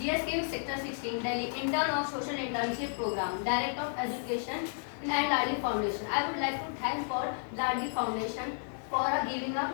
GSK Sector 16, Delhi, intern of social internship program, Director of Education and Ladli Foundation. I would like to thank for Ladli Foundation for giving a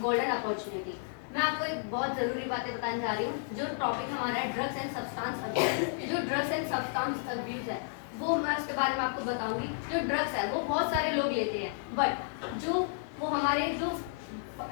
golden opportunity. मैं आपको एक बहुत ज़रूरी बातें बताने जा रही हूँ। जो टॉपिक हमारा है ड्रग्स एंड सब्सटेंस अब्यूज, जो ड्रग्स एंड सब्सटेंस अब्यूज है वो मैं उसके बारे में आपको बताऊंगी। जो ड्रग्स है वो बहुत सारे लोग लेते हैं, बट जो वो हमारे जो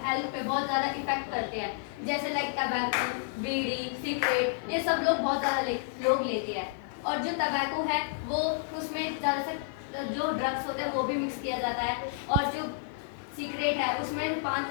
हेल्थ पे बहुत ज़्यादा इफेक्ट करते हैं, जैसे लाइक टबैको, बीड़ी, सिगरेट, ये सब लोग बहुत ज़्यादा लोग लेते हैं। और जो टबैको है वो उसमें ज़्यादातर जो ड्रग्स होते हैं वो भी मिक्स किया जाता है। और जो सिगरेट है उसमें 5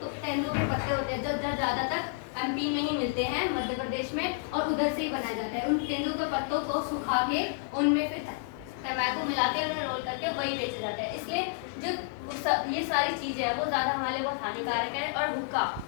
तो तेंदुओं के पत्ते होते हैं जो ज़्यादातर MP में ही मिलते हैं, मध्य प्रदेश में, और उधर से ही बनाया जाता है। उन तेंदुओं के पत्तों को सुखा के उनमें फिर टबैको मिला के उन्हें रोल करके वही बेचा जाता है। इसलिए जो ये सारी चीज़ें हैं वो ज़्यादा हमारे लिए बहुत हानिकारक है। और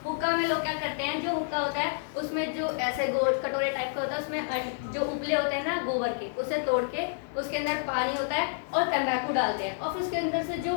हुक्का में लोग क्या करते हैं, जो हुक्का होता है उसमें जो ऐसे गोल कटोरे टाइप का होता है, उसमें जो उपले होते हैं ना गोबर के, उसे तोड़ के उसके अंदर पानी होता है और तंबाकू डालते हैं और फिर उसके अंदर से जो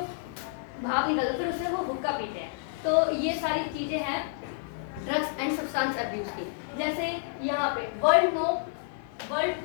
भाप निकलता है फिर उससे वो हुक्का पीते हैं। तो ये सारी चीज़ें हैं ड्रग्स एंड सब्सटेंस अब्यूज की। जैसे यहाँ पे वर्ल्ड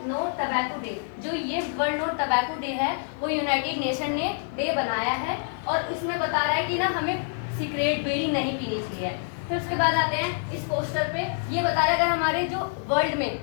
नो टबैको डे, जो ये वर्ल्ड नो टबैको डे है वो यूनाइटेड नेशन ने डे बनाया है और इसमें बता रहा है कि ना हमें सिगरेट बीड़ी नहीं पीनी चाहिए। फिर उसके बाद आते हैं इस पोस्टर पे, ये बता रहा है अगर हमारे जो वर्ल्ड में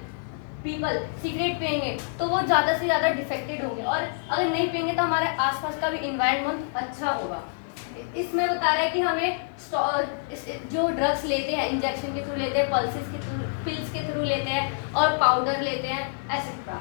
पीपल सिगरेट पियेंगे तो वो ज़्यादा से ज़्यादा डिफेक्टेड होंगे और अगर नहीं पियेंगे तो हमारे आसपास का भी इन्वायरमेंट अच्छा होगा। इसमें बता रहा है कि हमें जो ड्रग्स लेते हैं इंजेक्शन के थ्रू लेते हैं, पल्सेस के थ्रू, पिल्स के थ्रू लेते हैं और पाउडर लेते हैं एक्सेट्रा।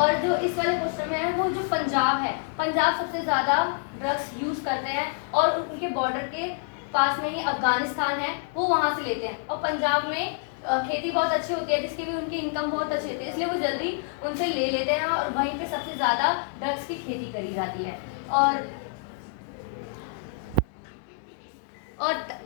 और जो इस वाले पोस्टर में है वो जो पंजाब है, पंजाब सबसे ज़्यादा ड्रग्स यूज़ करते हैं और उनके बॉर्डर के पास में ही अफगानिस्तान है, वो वहाँ से लेते हैं। और पंजाब में खेती बहुत अच्छी होती है जिसकी भी उनकी इनकम बहुत अच्छी होती है, इसलिए वो जल्दी उनसे ले लेते हैं और वहीं पे सबसे ज़्यादा ड्रग्स की खेती करी जाती है। और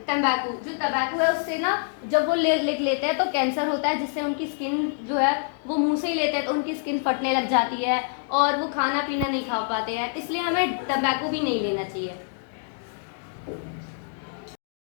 तंबाकू, जो तंबाकू है उससे ना जब वो लेते हैं तो कैंसर होता है, जिससे उनकी स्किन जो है वो मुंह से ही लेते हैं तो उनकी स्किन फटने लग जाती है और वो खाना पीना नहीं खा पाते हैं, इसलिए हमें तंबाकू भी नहीं लेना चाहिए।